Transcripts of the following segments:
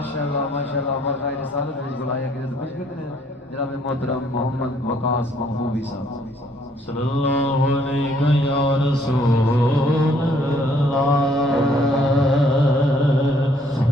माशाल्लाह माशाल्लाह बरकाए रिसालत में बुलाया कि खुश कितने जनाब मोहतरम मोहम्मद वकास महबूबी साहब सल्लल्लाहु अलैहि या रसूल अल्लाह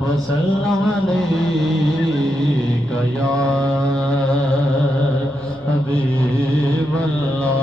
व सल्लम अलैका या हबीब अल्लाह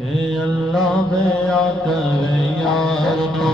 के अल्लाह बया करे यार नो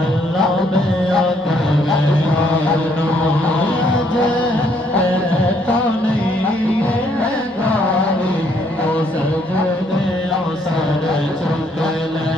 अल्लाह बया करे यार नो जे कहता नहीं है गाली ओ सजदे ओ सर झुक ले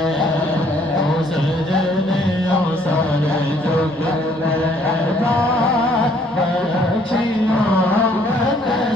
ओ सजदे ओ सर झुक ले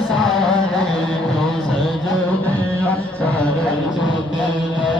सारे ओ सजदे सर झुक ले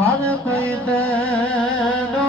हर कोई तेनो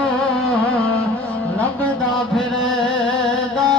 लभदा फिरेदा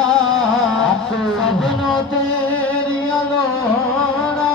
सबनों तेरिया लोड़ा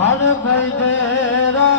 हर कोई तेरा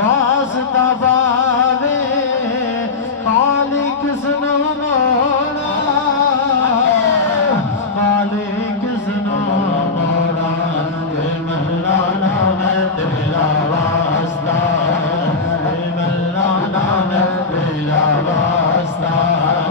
वास्ता बावे खालिक सुनो मोड़ा खालिक सुनो मोड़ा ये मौलाना मैं तेरा वास्ता ये मौलाना मैं तेरा वास्ता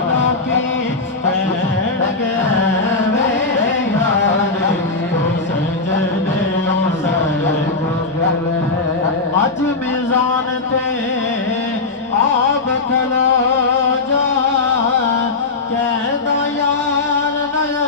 बाकी बैठ गए मेरे यार तो सजदे ओ सर अज मिजान ते आप खलो जा कहदा यार नया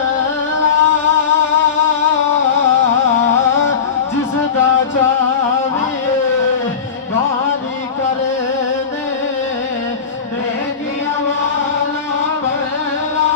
जिसदा चावे गाली करे दे देखिया वाला बड़ा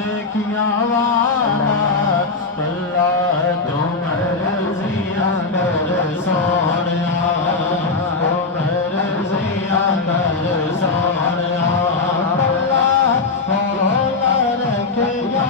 देखिया वाला अल्लाह तो मर्जियां कर सोनिया तो मर्जियां कर सोनिया अल्लाह मौला रखे या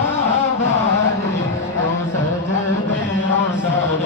बारी तो सजदे ओ सर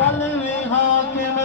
कल भी हाकिम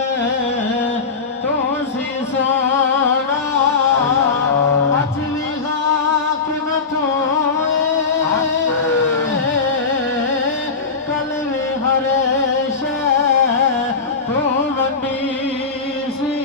तू सी सोना अज भी हाकिम तू कल भी हरेश तू वड्डी सी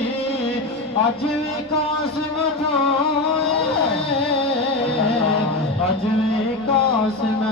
अज भी कासिम तू अज भी कासिम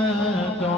तू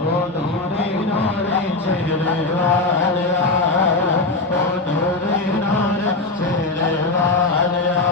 ओ नूरे नूरे चेहरे वालिया ओ नूरे नूरे चेहरे वालिया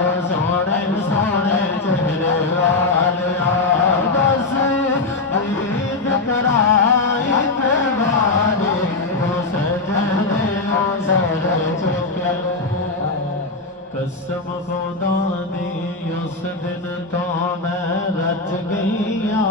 ओ सोने सोने चेहरे वालिया बस ईद कराई वाली ओ सजदे ओ सर झुक कसम खुदा दी उस दिन तो मैं रज गईया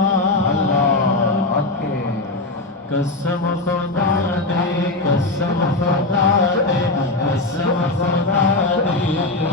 कसम खुदा दे कसम खुदा दे कसम खुदा दे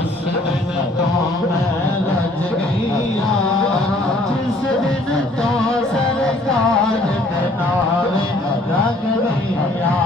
उस दिन तो मैं रज गईया जिस दिन तो सरकार के नारे लग गईया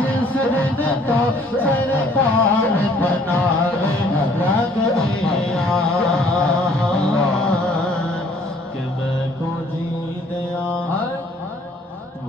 जिस दिन तो सरकार के नारे लग गईया कि मैं को जी दया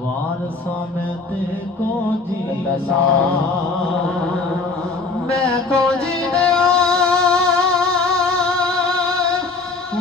वारसा में देखो जीना मैं को जी दया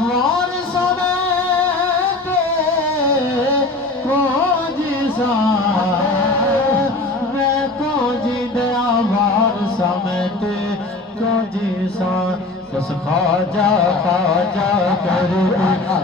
वारसा में देखो जीसा मैं को जी दया वारसा में देखो जीसा बस खाजा खाजा कर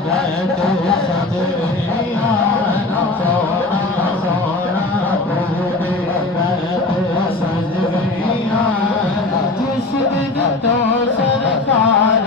मैं तो सज गईया सोना सोना बोले मैं तो सज गईया जिस दिन तो सरकार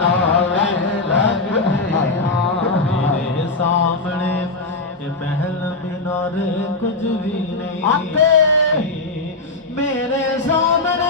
नावे लग गईया मेरे सामने ये महल मीनार कुछ भी नहीं मेरे सामने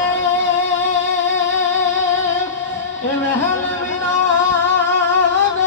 ये महल मीनार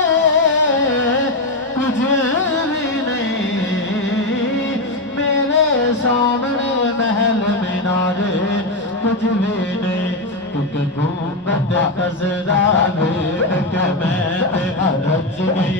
कुछ भी नहीं मेरे आमने महल मीनारे कुछ भी नहीं क्योंकि गुंबद खजरा वेट के मैं ते रच गई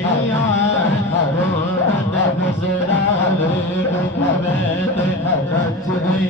गुंबद खजरा वेट के मैं ते रच गई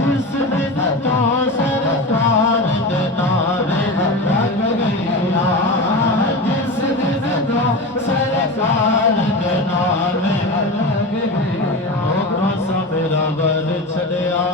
जिस दिन तो सरकार के नारे लग गई जिस दिन तो सरकार के नारे लग गई कासा मेरा बर छड़िया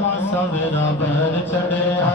कासा मेरा बर छड़िया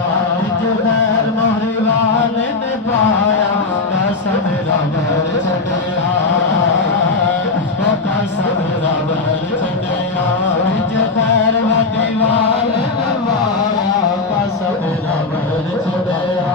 जुबैर मोहरी वाले ने पाया कासा मेरा बर छड़िया कासा मेरा बर छड़िया जुबैर मोहरी वाले ने पाया कासा मेरा बर छड़िया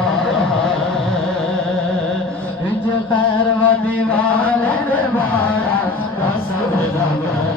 जुबैर मोहरी वाले ने पाया कासा मेरा बर